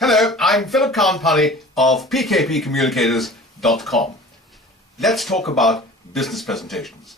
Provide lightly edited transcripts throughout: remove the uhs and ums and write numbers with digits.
Hello, I'm Philip Khan-Panni of pkpcommunicators.com. Let's talk about business presentations.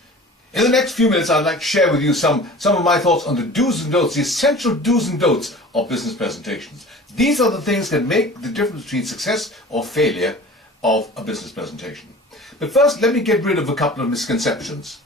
In the next few minutes, I'd like to share with you some of my thoughts on the do's and don'ts, the essential do's and don'ts of business presentations. These are the things that make the difference between success or failure of a business presentation. But first, let me get rid of a couple of misconceptions.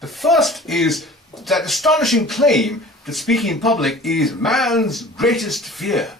The first is that astonishing claim that speaking in public is man's greatest fear.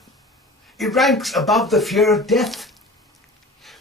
It ranks above the fear of death.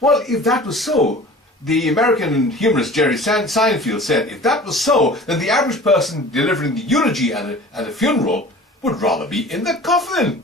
Well, if that was so, the American humorist Jerry Seinfeld said, if that was so, then the average person delivering the eulogy at a funeral would rather be in the coffin.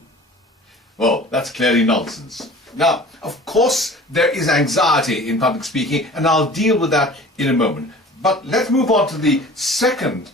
Well, that's clearly nonsense. Now, of course, there is anxiety in public speaking, and I'll deal with that in a moment. But let's move on to the second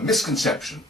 misconception.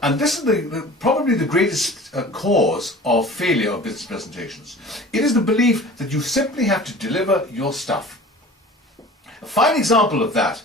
And this is probably the greatest cause of failure of business presentations. It is the belief that you simply have to deliver your stuff. A fine example of that,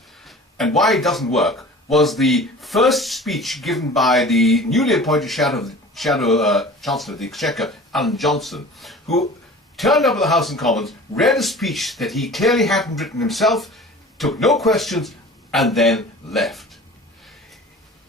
and why it doesn't work, was the first speech given by the newly appointed Shadow Chancellor of the Exchequer, Alan Johnson, who turned up at the House of Commons, read a speech that he clearly hadn't written himself, took no questions, and then left.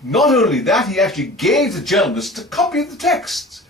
Not only that, he actually gave the journalists a copy of the text.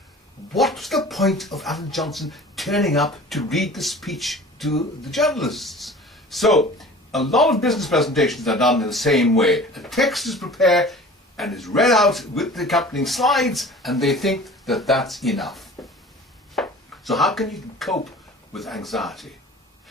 What was the point of Alan Johnson turning up to read the speech to the journalists? So, a lot of business presentations are done in the same way. A text is prepared and is read out with the accompanying slides, and they think that that's enough. So how can you cope with anxiety?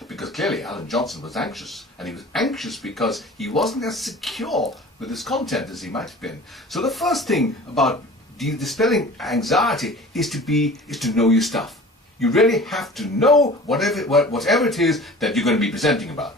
Because clearly Alan Johnson was anxious, and he was anxious because he wasn't as secure with his content as he might have been. So the first thing about dispelling anxiety is to know your stuff. You really have to know whatever it is that you're going to be presenting about.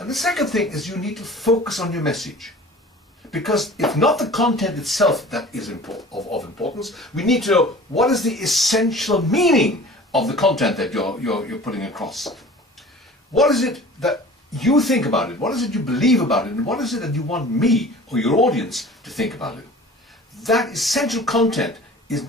And the second thing is you need to focus on your message. Because it's not the content itself that is of importance. We need to know what is the essential meaning of the content that you're putting across. What is it that you think about it? What is it you believe about it? And what is it that you want me or your audience to think about it? That essential content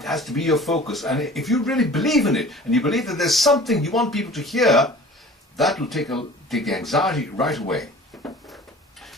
has to be your focus. And if you really believe in it, and you believe that there's something you want people to hear, that will take the anxiety right away.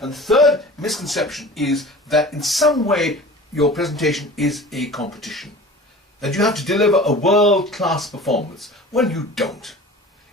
And the third misconception is that in some way your presentation is a competition. That you have to deliver a world-class performance. Well, you don't.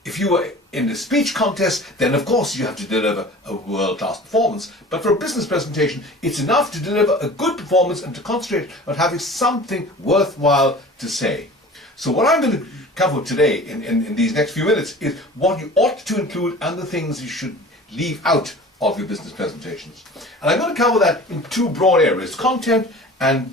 If you were in a speech contest, then of course you have to deliver a world-class performance. But for a business presentation, it's enough to deliver a good performance and to concentrate on having something worthwhile to say. So what I'm going to cover today in these next few minutes is what you ought to include and the things you should leave out of your business presentations. And I'm going to cover that in two broad areas, content and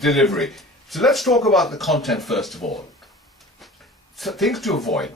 delivery. So let's talk about the content first of all. So things to avoid.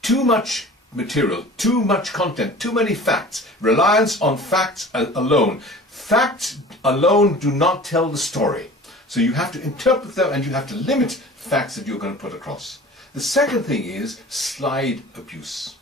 Too much material, too much content, too many facts, reliance on facts alone. Facts alone do not tell the story. So you have to interpret them and you have to limit facts that you're going to put across. The second thing is slide abuse.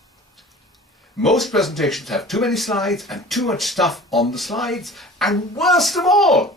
Most presentations have too many slides and too much stuff on the slides, and worst of all,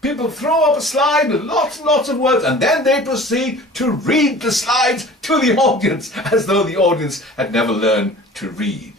people throw up a slide with lots and lots of words and then they proceed to read the slides to the audience as though the audience had never learned to read.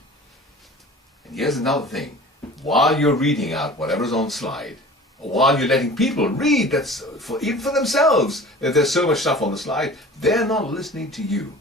And here's another thing. While you're reading out whatever's on slide, or while you're letting people read, even for themselves, if there's so much stuff on the slide, they're not listening to you.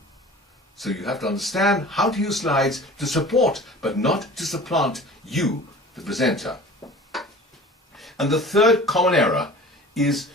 So you have to understand how to use slides to support, but not to supplant you, the presenter. And the third common error is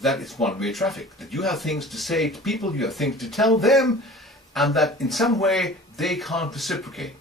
that it's one-way traffic, that you have things to say to people, you have things to tell them, and that in some way they can't reciprocate.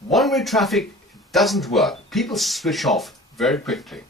One-way traffic doesn't work. People switch off very quickly.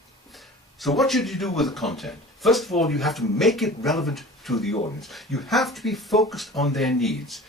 So what should you do with the content? First of all, you have to make it relevant to the audience. You have to be focused on their needs.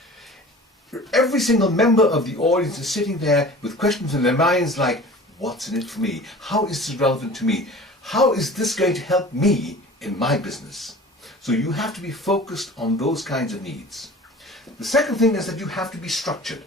Every single member of the audience is sitting there with questions in their minds like, what's in it for me? How is this relevant to me? How is this going to help me in my business? So you have to be focused on those kinds of needs. The second thing is that you have to be structured.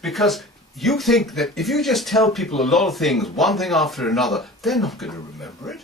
Because you think that if you just tell people a lot of things, one thing after another, they're not going to remember it.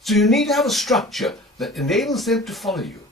So you need to have a structure that enables them to follow you.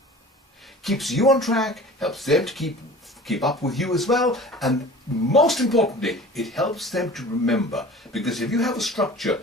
keeps you on track, helps them to keep up with you as well, and most importantly, it helps them to remember. Because if you have a structure,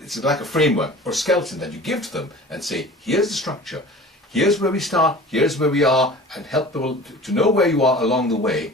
it's like a framework or skeleton that you give to them and say, here's the structure, here's where we start, here's where we are, and help them to know where you are along the way,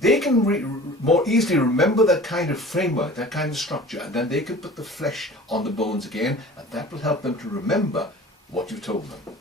they can more easily remember that kind of framework, that kind of structure, and then they can put the flesh on the bones again, and that will help them to remember what you told them.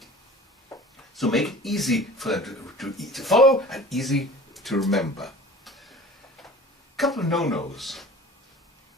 So make it easy for them to follow and easy to remember. A couple of no-nos.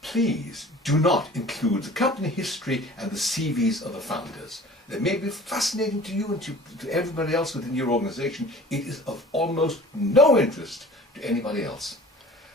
Please do not include the company history and the CVs of the founders. They may be fascinating to you and to everybody else within your organization. It is of almost no interest to anybody else.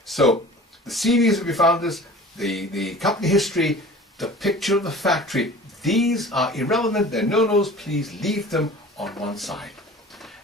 So the CVs of your founders, the company history, the picture of the factory, these are irrelevant, they're no-nos. Please leave them on one side.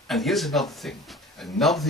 And here's another thing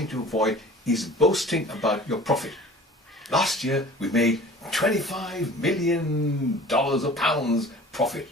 to avoid is boasting about your profit. Last year we made $25 million or pounds profit.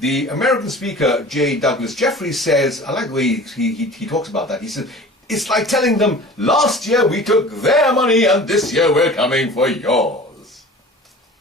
The American speaker J. Douglas Jeffries says, I like the way he talks about that, he says, it's like telling them, last year we took their money and this year we're coming for yours.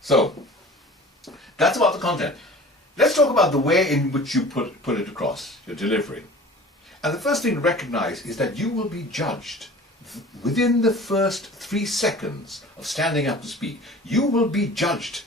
So, that's about the content. Let's talk about the way in which you put it across, your delivery. And the first thing to recognize is that you will be judged within the first 3 seconds of standing up to speak. You will be judged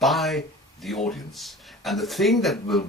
by the audience. And the thing that will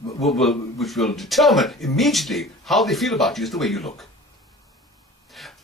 which will determine immediately how they feel about you is the way you look.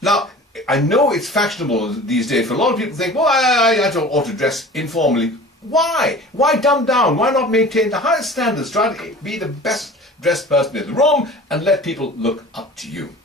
Now, I know it's fashionable these days for a lot of people to think, well, I ought to dress informally. Why? Why dumb down? Why not maintain the highest standards? Try to be the best dressed person in the room and let people look up to you.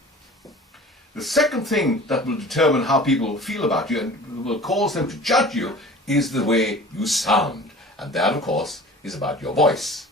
The second thing that will determine how people feel about you and will cause them to judge you is the way you sound. And that, of course, is about your voice.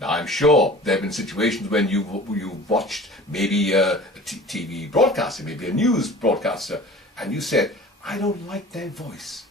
Now, I'm sure there have been situations when you've watched maybe a TV broadcaster, maybe a news broadcaster, and you said, I don't like their voice.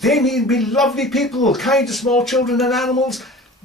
They may be lovely people, kind to small children and animals,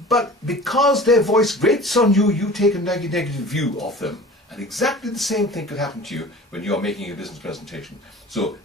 but because their voice grates on you, you take a negative view of them. And exactly the same thing could happen to you when you are making a business presentation. So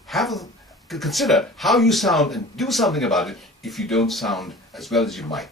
consider how you sound and do something about it if you don't sound as well as you might.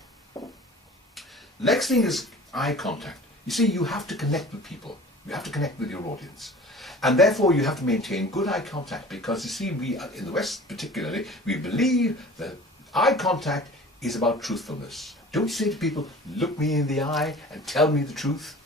Next thing is eye contact. You see, you have to connect with people. You have to connect with your audience. And therefore you have to maintain good eye contact, because you see, we in the West particularly, we believe that eye contact is about truthfulness. Don't you say to people, look me in the eye and tell me the truth?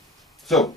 So,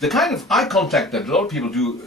the kind of eye contact that a lot of people do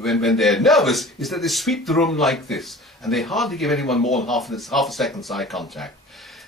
when they're nervous is that they sweep the room like this, and they hardly give anyone more than half a second's eye contact.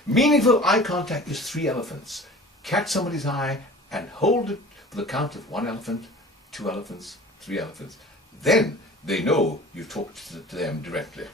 Meaningful eye contact is 3 elephants. Catch somebody's eye and hold it for the count of 1 elephant, 2 elephants, 3 elephants. Then they know you've talked to them directly.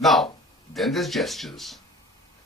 Now, then there's gestures.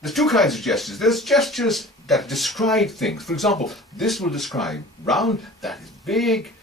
There's 2 kinds of gestures. There's gestures that describe things. For example, this will describe round, that is big.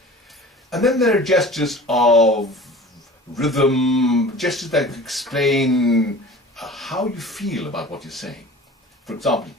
And then there are gestures of rhythm, gestures that explain how you feel about what you're saying. For example,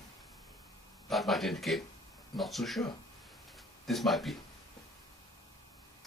that might indicate, not so sure. This might be.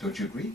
Don't you agree?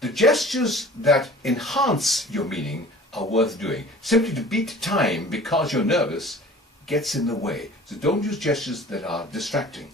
The gestures that enhance your meaning are worth doing. Simply to beat time because you're nervous gets in the way. So don't use gestures that are distracting.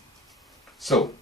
So,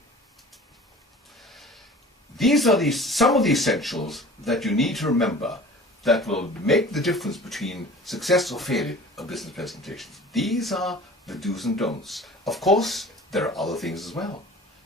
these are some of the essentials that you need to remember that will make the difference between success or failure of business presentations. These are the do's and don'ts. Of course, there are other things as well.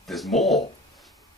There's more,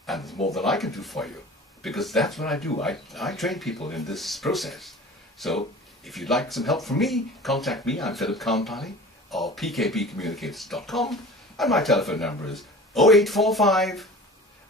and there's more than I can do for you, because that's what I do. I train people in this process. So, if you'd like some help from me, contact me. I'm Philip Khan-Panni of pkpcommunicators.com, and my telephone number is 0845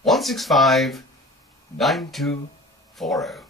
165 9240.